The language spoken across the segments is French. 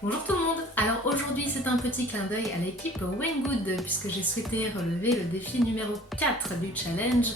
Bonjour tout le monde. Alors aujourd'hui c'est un petit clin d'œil à l'équipe Wengood puisque j'ai souhaité relever le défi numéro 4 du challenge,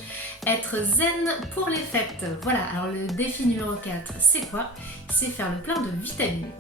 être zen pour les fêtes. Voilà, alors le défi numéro 4 c'est quoi? C'est faire le plein de vitamines.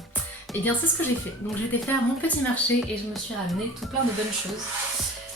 Et bien c'est ce que j'ai fait. Donc j'ai été faire mon petit marché et je me suis ramené tout plein de bonnes choses.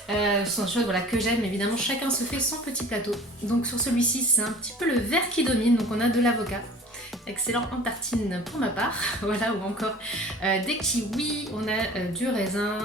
Ce sont des choses voilà, que j'aime, évidemment chacun se fait son petit plateau. Donc sur celui-ci c'est un petit peu le vert qui domine, donc on a de l'avocat. Excellent en tartine pour ma part, voilà, ou encore des kiwis, on a du raisin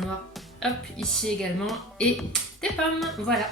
noir, hop, ici également, et des pommes, voilà.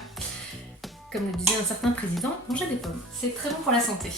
Comme le disait un certain président, manger des pommes, c'est très bon pour la santé.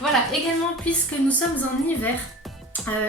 Voilà, également, puisque nous sommes en hiver,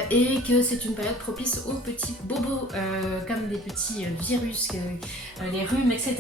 et que c'est une période propice aux petits bobos comme des petits virus, les rhumes, etc.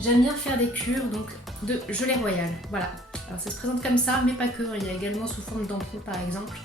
J'aime bien faire des cures donc de gelée royale. Voilà, alors ça se présente comme ça, mais pas que, il y a également sous forme d'ampoule par exemple.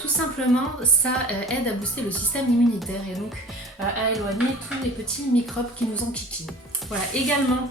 Tout simplement, ça aide à booster le système immunitaire et donc à éloigner tous les petits microbes qui nous enquiquinent. Voilà, également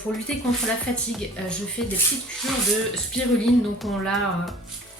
pour lutter contre la fatigue, je fais des petites cures de spiruline, donc on l'a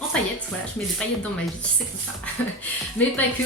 en paillettes, voilà, je mets des paillettes dans ma vie, c'est comme ça. Mais pas que,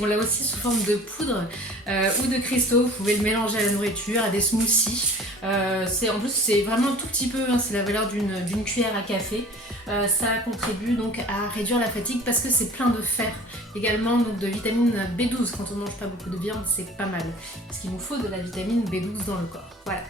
on l'a aussi sous forme de poudre ou de cristaux, vous pouvez le mélanger à la nourriture, à des smoothies. En plus c'est vraiment un tout petit peu, hein, c'est la valeur d'une cuillère à café. Ça contribue donc à réduire la fatigue parce que c'est plein de fer. Également donc de vitamine B12, quand on mange pas beaucoup de viande c'est pas mal. Parce qu'il nous faut de la vitamine B12 dans le corps. Voilà.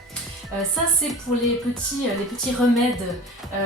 Ça c'est pour les petits remèdes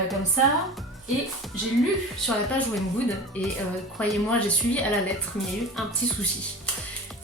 comme ça. Et j'ai lu sur la page Wengood et croyez-moi j'ai suivi à la lettre mais il y a eu un petit souci.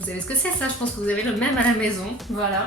Vous savez ce que c'est ça? Je pense que vous avez le même à la maison. Voilà.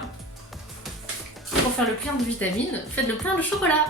Pour faire le plein de vitamines, faites le plein de chocolat.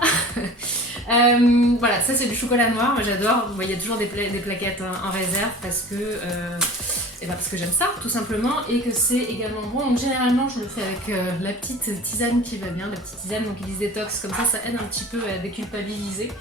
Voilà, ça c'est du chocolat noir, moi j'adore. Il y a toujours des plaquettes en réserve parce que j'aime ça tout simplement et que c'est également bon. Donc généralement je le fais avec la petite tisane qui va bien, la petite tisane donc Elise Détox, comme ça aide un petit peu à déculpabiliser.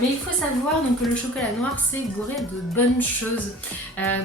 Mais il faut savoir donc, que le chocolat noir c'est bourré de bonnes choses,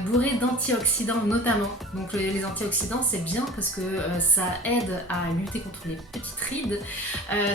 bourré d'antioxydants notamment. Donc les antioxydants c'est bien parce que ça aide à lutter contre les petites rides,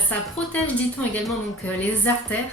ça protège dit-on également donc, les artères.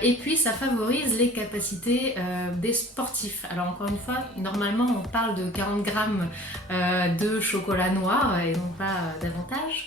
Et puis ça favorise les capacités des sportifs. Alors encore une fois, normalement on parle de 40 grammes de chocolat noir et non pas davantage.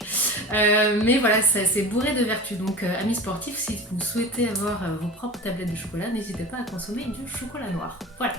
Mais voilà, c'est bourré de vertus. Donc amis sportifs, si vous souhaitez avoir vos propres tablettes de chocolat, n'hésitez pas à consommer du chocolat noir. Voilà,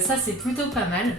ça c'est plutôt pas mal.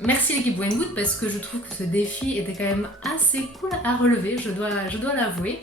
Merci l'équipe Wengood parce que je trouve que ce défi était quand même assez cool à relever, je dois l'avouer.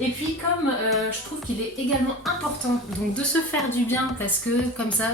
Et puis comme je trouve qu'il est également important donc de se faire du bien parce que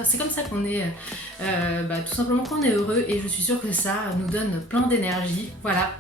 c'est comme ça qu'on est tout simplement qu'on est heureux et je suis sûre que ça nous donne plein d'énergie. Voilà,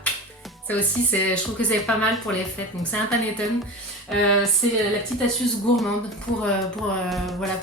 ça aussi je trouve que c'est pas mal pour les fêtes, donc c'est un panettone. C'est la petite astuce gourmande pour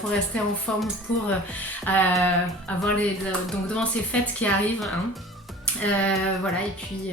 rester en forme, pour avoir donc devant ces fêtes qui arrivent. Hein. Voilà, et puis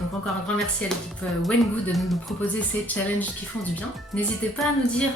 donc encore un grand merci à l'équipe Wengood de nous proposer ces challenges qui font du bien. N'hésitez pas à nous dire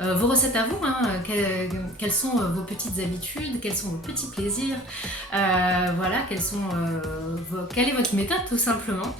vos recettes à vous, hein, quelles sont vos petites habitudes, quels sont vos petits plaisirs, voilà, quelle est votre méthode tout simplement.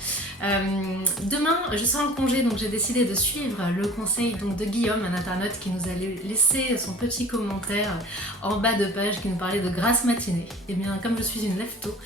Demain je serai en congé donc j'ai décidé de suivre le conseil donc, de Guillaume, un internaute qui nous a laissé son petit commentaire en bas de page qui nous parlait de grasse matinée. Et bien comme je suis une lève-tôt,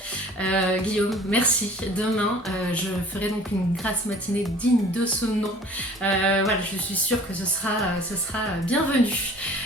Guillaume, merci. Demain, je ferai donc une grasse matinée digne de ce nom. Voilà, je suis sûre que ce sera bienvenu.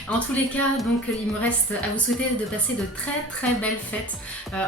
En tous les cas, donc, il me reste à vous souhaiter de passer de très très belles fêtes,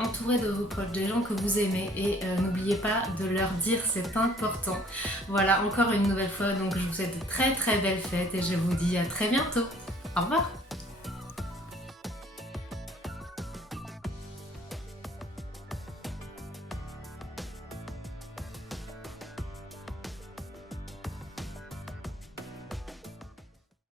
entourées de vos proches, des gens que vous aimez, et n'oubliez pas de leur dire, c'est important. Voilà, encore une nouvelle fois, donc je vous souhaite de très très belles fêtes et je vous dis à très bientôt. Au revoir.